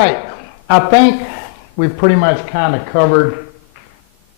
Right, I think we've pretty much kind of covered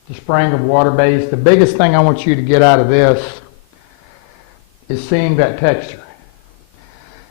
the spraying of water base. The biggest thing I want you to get out of this is seeing that texture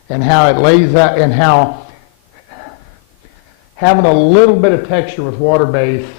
and how it lays out, and how having a little bit of texture with water base,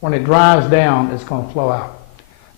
when it dries down, it's going to flow out.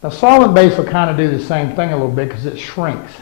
Now solvent base will kind of do the same thing a little bit because it shrinks.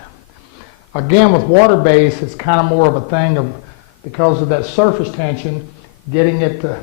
Again, with water base, it's kind of more of a thing of, because of that surface tension, getting it to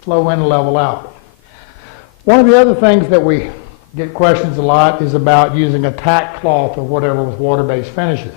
flow in and level out. One of the other things that we get questions a lot is about using a tack cloth or whatever with water-based finishes.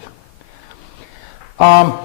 The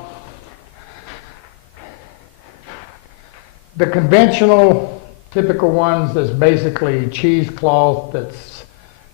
conventional, typical ones that's basically cheesecloth that's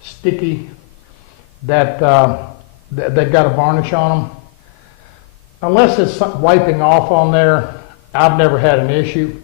sticky, that they've got a varnish on them. Unless it's wiping off on there, I've never had an issue.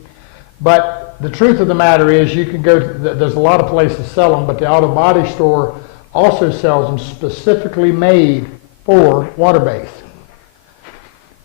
But the truth of the matter is, you can go, there's a lot of places sell them, but the auto body store also sells them specifically made for water base.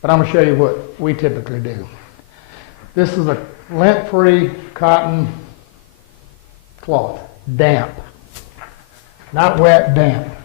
But I'm going to show you what we typically do. This is a lint-free cotton cloth, damp. Not wet, damp.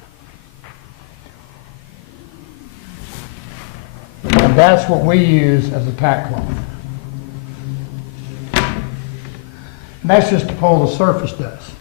And that's what we use as a tack cloth. And that's just to pull the surface dust.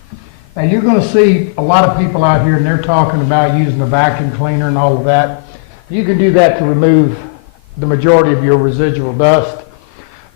Now you're going to see a lot of people out here and they're talking about using a vacuum cleaner and all of that. You can do that to remove the majority of your residual dust.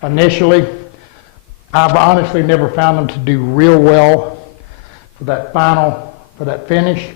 Initially, I've honestly never found them to do real well for that finish.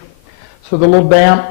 So the little damp,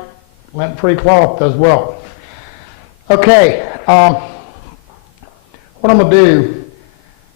lint-free cloth does well. Okay, what I'm going to do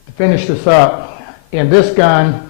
to finish this up, in this gun,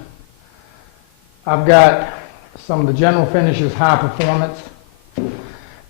I've got some of the General Finishes High Performance.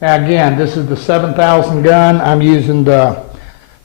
Now again, this is the 7000 gun. I'm using the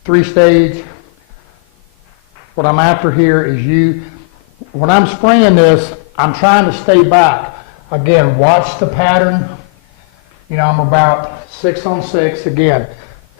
3-stage. What I'm after here is when I'm spraying this, I'm trying to stay back. Again, watch the pattern. You know, I'm about 6 on 6. Again,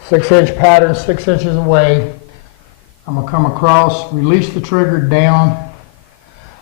6-inch pattern, 6 inches away. I'm going to come across, release the trigger down,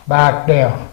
back down,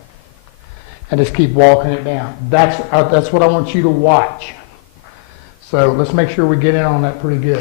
and just keep walking it down. That's what I want you to watch. So let's make sure we get in on that pretty good.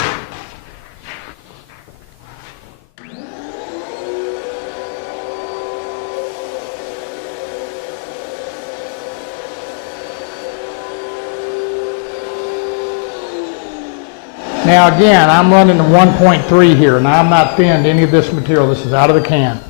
Now again, I'm running the 1.3 here. Now I'm not thinned any of this material. This is out of the can.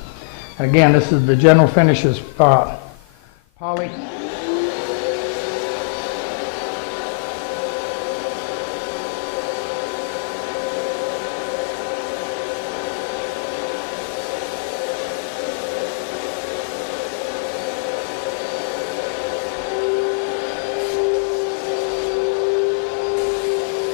And again, this is the General Finishes poly.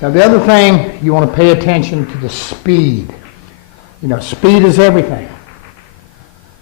Now the other thing, you want to pay attention to the speed. You know, speed is everything.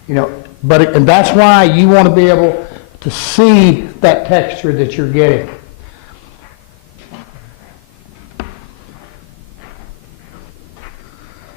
You know, and that's why you want to be able to see that texture that you're getting.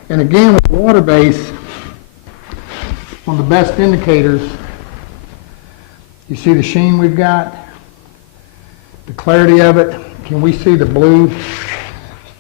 And again, with water base, one of the best indicators, you see the sheen we've got, the clarity of it. Can we see the blue?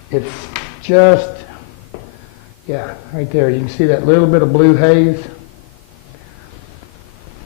It's just, yeah, right there. You can see that little bit of blue haze.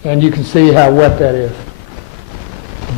And you can see how wet that is.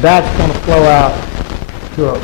That's going to flow out to a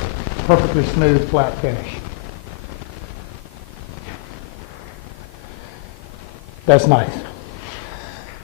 perfectly smooth, flat finish. That's nice.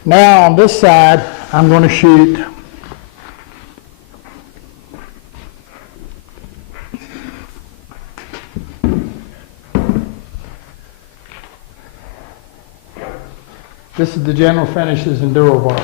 Now on this side, I'm going to shoot This is the General Finishes EnduroBar.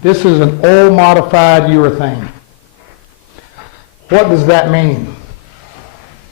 This is an oil modified urethane. What does that mean?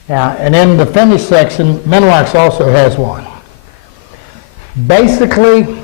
Now, and in the finish section, Minwax also has one. Basically,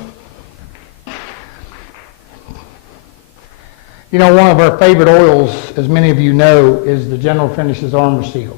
you know, one of our favorite oils, as many of you know, is the General Finishes Armor Seal.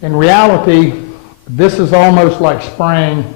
In reality, this is almost like spraying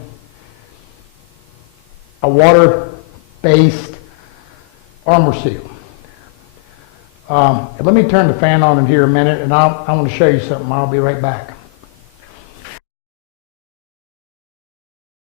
a water-based armor seal. Let me turn the fan on in here a minute, and I want to show you something. I'll be right back.